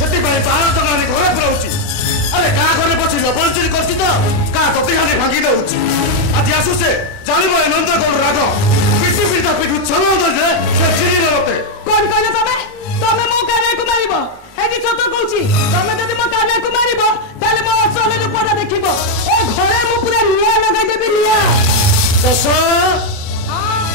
ସେଥିପାଇଁ ବାହାର ଟଙ୍କାରେ ଘରେ ପୁରାଉଛି। ଆରେ କାହା ଘରେ ପଛି ଲବଣଚୁରି କରୁଛି ତ କାହା ତତିହାରେ ଭାଙ୍ଗି ଦେଉଛି। ଆଜି ଆସୁ ସେ ଜାଣିବ ଏ ନନ୍ଦଗୋଳ ରାଗ ପିଠି ପିଠା ପିଠୁ ଛଲ ଯେ ସେ ଚିରିବ ମତେ। କଣ କହିଲ ତମେ? ତମେ ମୋ କାନାକୁ ମାରିବ? ଏଠି ସତ କହୁଛି ତମେ ଯଦି ମୋ କାନାକୁ ମାରିବ ତାହେଲେ ମୋ ଅସଲ ରୂପଟା ଦେଖିବ। ଏ ଘରେ ମୁଁ ପୁରା ନିଆଁ ଲଗାଇଦେବି ନିଆଁ। ଦଶ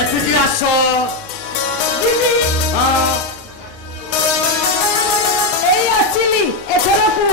ଏଠିକି ଆସ। ଏଇ ଆସିଲି ଏଥର କୁହ।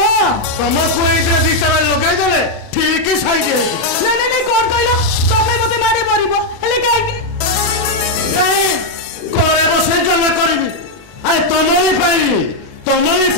ତମକୁ ଏଇଥିରେ ଦିଟା ଲଗେଇଦେଲେ ଠିକ ସାଇଜ ହେଇଛି। ନାଇଁ କଣ କହିଲ? ତମେ ମତେ ମାରି ମରିବ ହେଲେ କାହିଁକି? ନାଇଁ କଳେ ବସେଇ ଜମା କରିବି। ଆରେ ତମରି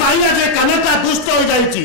ପାଇଁ ଆଜି କାନଟା ଦୁଷ୍ଟ ହୋଇଯାଇଛି।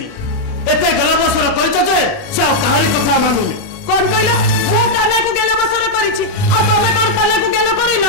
ଏତେ ଗେଲ ବସର କହିଛ ଯେ ସେ ଆଉ କାହାରି କଥା ମାନୁନି। କଣ କହିଲ? ମୁଁ କାନାକୁ ଗେଲ ବସର କରିଛି ଆଉ ତମେ କଣ କାନାକୁ ଗେଲ କରିନ?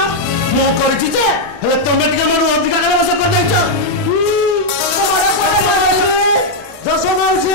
ମୁଁ କରିଛି ଯେ ହେଲେ ତମେ ଟିକେ ମୋର ଅଧିକା ଗେଲ ବସ କରିଦେଇଛ। ଯଶ ମାଉସୀ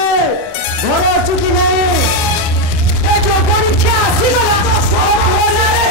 ଘରେ ଅଛୁ କି ନାହିଁ? ଏ ଯୋଉ ପରୀକ୍ଷା ଆସିଗଲା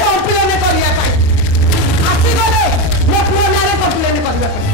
କମ୍ପ୍ଲେନ କରିବା ପାଇଁ ଆସିଗଲେ ମୋ ପୁଅ ନାଁରେ କମ୍ପ୍ଲେନ କରିବା ପାଇଁ।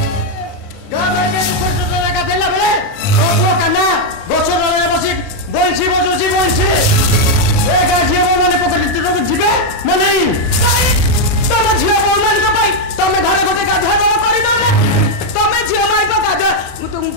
ଗାଧେଇଲା ବେଳେ ପୁଅ କାନା ଗଛ ତଳେ ବସି ବଇଛି ବସୁଛି ବଇଛି। ଏ ଗାଁ ଝିଅ ବୋଉମାନେ ପୋଖରୀ ଯିବେ ନା ନାଇଁ? ତମ ଝିଅ ବୋଉମାନଙ୍କ ପାଇଁ ତମେ ଘରେ ଗୋଟେ ଗାଧୁଆ ଦଳ କରିଦଉନା। ତମେ ଝିଅ ମାଇକ ଗାଧୁଆ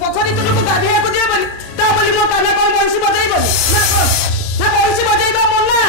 ପୋଖରୀ ତୁମକୁ ଗାଧେଇବାକୁ ଦିଅ ବୋଲି ତା ବୋଲି ମୋ କାନା କଣ ବଂଶୀ ବଜେଇବନି ନା ବଂଶୀ ବଜେଇବା ମନା।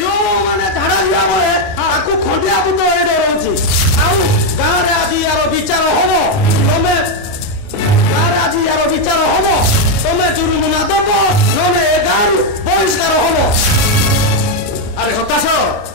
ଯୋଉମାନେ ଝାଡ଼ା ଯିବା ବେଳେ ତାକୁ ଖଣ୍ଡିଆ ବୁତ ହେଇ ଡରଉଛି। ଆଉ ଗାଁରେ ଆଜି ୟାର ବିଚାର ହବ। ତମେ ଜୁରୁମନା ଦବ ନହେଲେ ଏ ଗାଁରୁ ବହିଷ୍କାର ହବ। ଆରେ ହତାଶ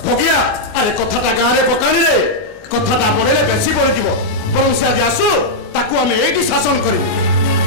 ଭଗିଆ ଆରେ କଥାଟା ଗାଁରେ ପକାଣିରେ କଥାଟା ପଳେଇଲେ ବେଶୀ ବଳିଯିବ। ବରଂ ସେ ଆଜି ଆସୁ ତାକୁ ଆମେ ଏଇଠି ଶାସନ କରିବୁ।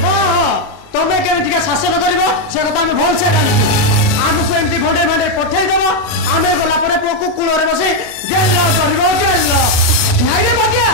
ହଁ ତମେ କେମିତିକା ଶାସନ କରିବ ସେ କଥା ଆମେ ଭଲସେ ଜାଣିଛୁ। ଆମକୁ ଏମିତି ଭଣ୍ଡେ ଭଣ୍ଡେ ପଠେଇଦବ ଆମେ ଗଲା ପରେ ପୁଅକୁ କୂଳରେ ବସି ଗେଲ କରିବ ଗେଲ। ନାଇରେ ଭଗିଆ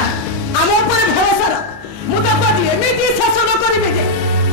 ଆମ ଉପରେ ଭରସା ରଖ। ମୁଁ ତାକୁ ଆଜି ଏମିତି ଶାସନ କରିବି ଯେ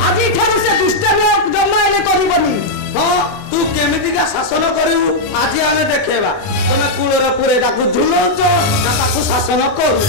ଆଜିଠାରୁ ସେ ଦୁଷ୍ଟାମି ଜମା ହେଲେ କରିବନି। ହଁ ତୁ କେମିତିକା ଶାସନ କରିବୁ ଆଜି ଆମେ ଦେଖେଇବା। ତମେ କୂଳର ପୁରେ ତାକୁ ଝୁଲଉଛ ନା ତାକୁ ଶାସନ କରୁଛ?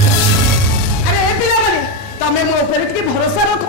ଆରେ ଏ ପିଲାମାନେ ତମେ ମୋ ଉପରେ ଟିକେ ଭରସା ରଖ।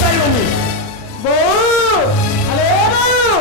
ପାରିବନି ବୋଉ ଆରେ ବୋଉ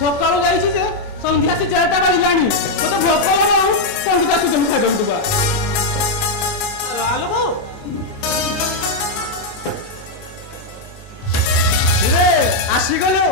ସକାଳୁ ଯାଇଛି ଯେ ସନ୍ଧ୍ୟା ସେ 4ଟା ବାଜିଲାଣି। ମତେ ଭୋକ ଆଉ କଣ ସୁଯୋଗ ଖାଇବାକୁ ଦେବା। ଆଲୋ ବୋଉ ଆସିଗଲୁ।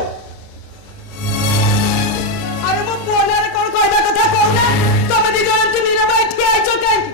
ଆରେ ମୋ ପୁଅ ନାଁରେ କଣ କହିବା କଥା କହୁନା। ତମେ ଦି ଜଣ ଏମିତି ନିରବ ହେଇ ଠିଆ ହେଇଛ କାହିଁକି?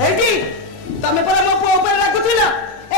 ହେଇଟି ତମେ ପରା ମୋ ପୁଅ ଉପରେ ରାଗୁଥିଲ।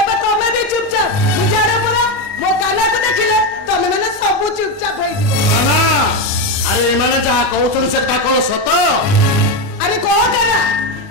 ଏବେ ତମେ ବି ଚୁପଚାପ ବୁଝାରେ ପରା ମୋ କାନାକୁ ଦେଖିଲେ ତମେ ମାନେ ସବୁ ଚୁପଚାପ ହେଇଯିବ। ଆରେ ଏମାନେ ଯାହା କହୁଛନ୍ତି ସେଟା କଣ ସତ? ଆରେ କଣ କାନା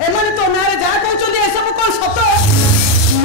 ଏମାନେ ତୋ ନାଁରେ ଯାହା କହୁଛନ୍ତି ଏସବୁ କଣ ସତ?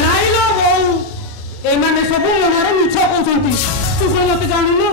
ନାଇଁ ଲୋ ବୋଉ ଏମାନେ ସବୁ ମୋ ନାଁରେ ମିଛ କହୁଛନ୍ତି। ତୁ କଣ ମତେ ଜାଣୁନୁ?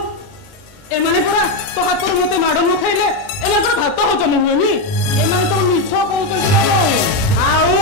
ଏମାନେ ପରା ତୋ ହାତରୁ ମତେ ମାଡ଼ ନ ଖାଇଲେ ଏମାନଙ୍କର ଭାତ ହଜମ ହୁଏନି। ଏମାନେ ତ ମିଛ କହୁଛନ୍ତି। ଆଉ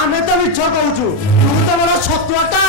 ଆମେ ତ ମିଛ କହୁଛୁ। ତୁ ତ ବଡ ଛତୁଆଟା।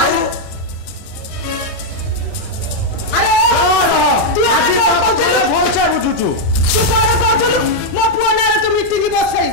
ଆଉ ଭଲସେ ବୁଝୁଛୁ। ତୁ କଣ କହୁଥିଲୁ? ମୋ ପୁଅ ନାଁରେ ତୁ ମିଟିଂ ବସେଇ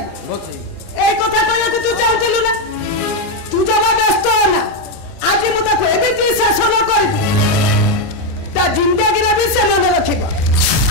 ଏଇ କଥା କହିବାକୁ ତୁ ଚାହୁଁଥିଲୁ ନା? ତୁ ଜମା ବ୍ୟସ୍ତ ନା। ଆଜି ମୁଁ ତାକୁ ଏମିତି ଶାସନ କରିବି ତା ଜିନ୍ଦଗିରେ ବି ସେ ମନେ ରଖିବ।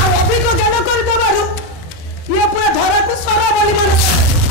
ଆଉ ଅଧିକ ଜ୍ଞାନ କରିଦେବାରୁ ଇଏ ପୁରା ଧରାକୁ ସର ବୋଲି ମନେ।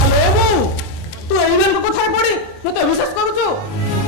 ଆଲୋ ବୋଉ ତୁ ଏଇମାନଙ୍କ କଥାରେ ପଡି ମତେ ବିଶ୍ୱାସ କରୁଛୁ?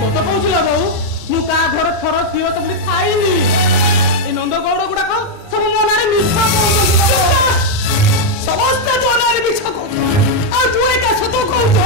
କତ କହୁଥିଲା ବୋଉ ମୁଁ କାହା ଘର ଥର ଥିବ ତ ବୋଲି ଖାଇନି। এই নন্দগৌড় গুড়াক সব ମୋ ନାଁରେ ମିଛ କହୁଛନ୍ତି। ସମସ୍ତେ ତୋ ନାଁରେ ମିଛ କହୁଛନ୍ତି ଆଉ ତୁ ଏକା ସତ କହୁଛ।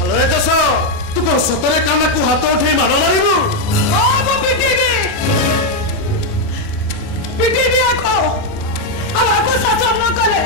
ଆଲୋ ଏ ଦୋଷ ତୁ କଣ ସତରେ କାନାକୁ ହାତ ଉଠେଇ ମାଡ଼ ମାରିବୁ? ମୁଁ ପିଟିବି ଆକୁ ଆଉ ଆକୁ ଶାସନ ନ କଲେ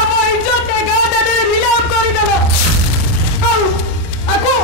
ଆମ ଇଜ୍ଜତ ଏ ଗାଁ ଦେବେ ନିଲାମ କରିଦେବ। ଆଉ ଆକୁ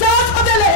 ସାଥ ଦେଲେ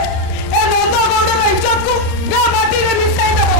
ଏ ନନ୍ଦଗୌଡ଼ର ଇଜ୍ଜତକୁ ଗାଁ ମାଟିରେ ମିଶାଇ ଦେବ।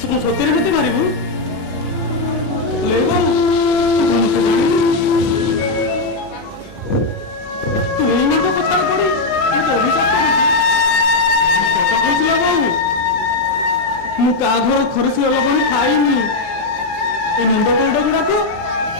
ତୁ ସତରେ କେତେ ମାରିବୁ? घर खरसी लबणी खाइनी ए नंद कौड़ गुड़ाक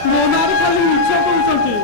मो ना खाली मिछ कहते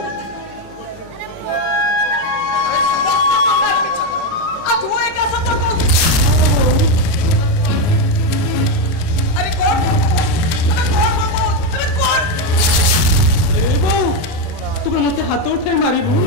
मत हाथ उठे मारू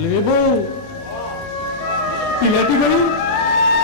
ले बो पिलाटी बेलू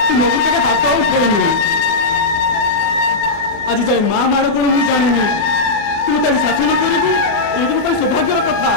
तू मो के हाथ उठेनी आज जाए माँ मार कौन मुझे जानी तू तार शासन करू ये दिन सौभाग्यर कथा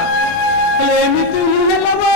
एमती नुहे बो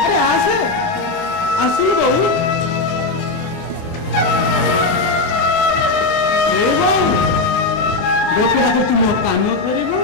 अरे आसे आसू बो गोटे हाथ तू मो कान करू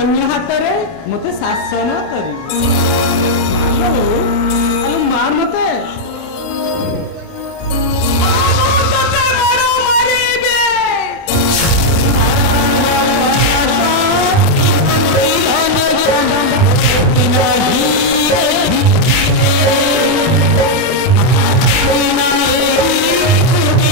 अन्य हाथ मत शासन कर माँ मत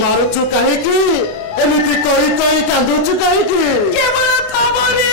मारुचु कहीं एमती कही कही कांदुचु कहीं केवल तमरी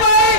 पाए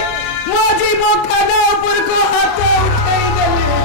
मजी मो कान ऊपर को हाथ उठाई देले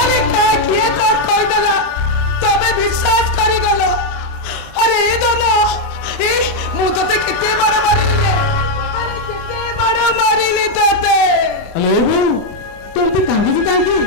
अरे का किए तो कह देला तबे विश्वास करी गलो अरे ये दोनों ए मु तते किते बार मारिले अरे किते बार मारिले तते अरे वो तुम भी कांदी कांदी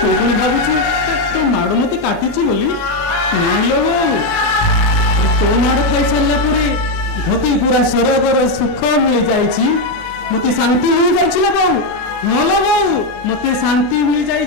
तू भावुछु तो माड़ मत काटी बोली तो माड़ खाई सारा मत पूरा स्वर्गर सुख मिल जाए मत शांति मिल जाए बो न बो मत शांति मिल जाए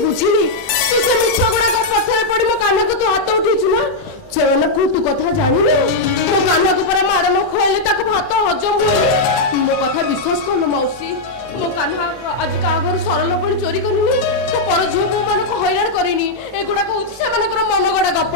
बुझिली तू से मिछ गुड़ा पत्थर पड़ी मो कान को तू हाथ उठीछु ना चल को तू कथा जानिले मो कान को पर मार न खोइले ताको भात हजम होई मो कथा विश्वास कर मौसी मो कान आज का घर सरल पड़ी चोरी करनी तो पर झियो को मन को हैरान करिनी एगुडा को उछि से मन कर मन गडा गप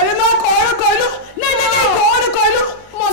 अरे मो कोन कहलु नहीं नहीं कोन कहलु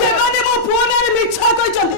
से माने मो फोन रे मिछ कहचन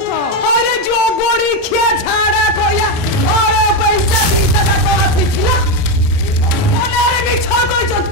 अरे जो गोड़ी खिया झाड़ा कोया और पैसा भीतर का आथिला ओनारे मिछ कहचन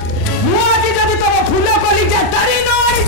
मो आज जदी तम फूल कली जा तरी न आई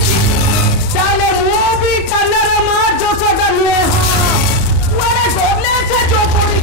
चाले मो भी कलर मार जो सदा ले वाले गोले से जो गोड़ी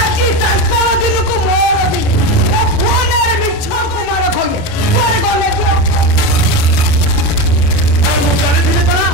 आज संस्कार दिन को मोर दिन ओ फोन रे मिछ को मार खोए वाले गोले को मो जाने दिले तरा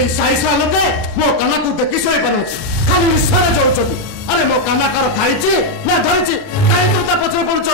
ए साइसा लोके मो काना को देखि सई पानु खाली इशारा जोउछती अरे मो काना कर खाइची ना धरची काई तू ता पछरे पड़छ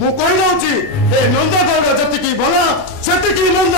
मु कहि दउची ए नंद गौड़ जति की भला सेति की नंद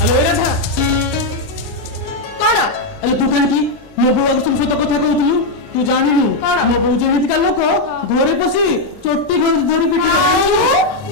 हेलो रे था अरे तू काहे की मो बुआ सब सत कथा कहतलु तू जानिनु कौन? मो बुआ जेमिति का लोक घरे पसी चोटी घर धरी पिटी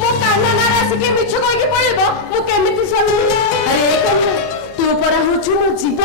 मो काना ना रासी के मिछ कहि के पळिबो मु केमिति सनु अरे कम तू परा होछु मो जीवन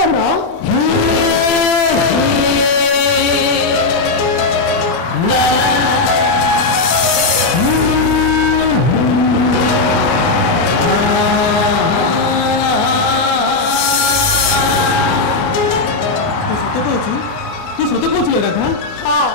तू सत कहतलु राधा हां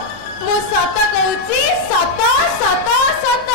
मु सत कहूची सत सत सत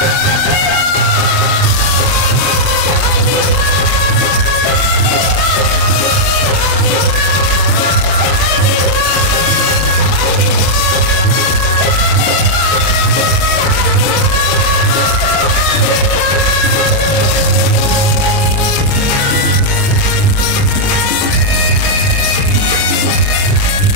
Ha ha ha!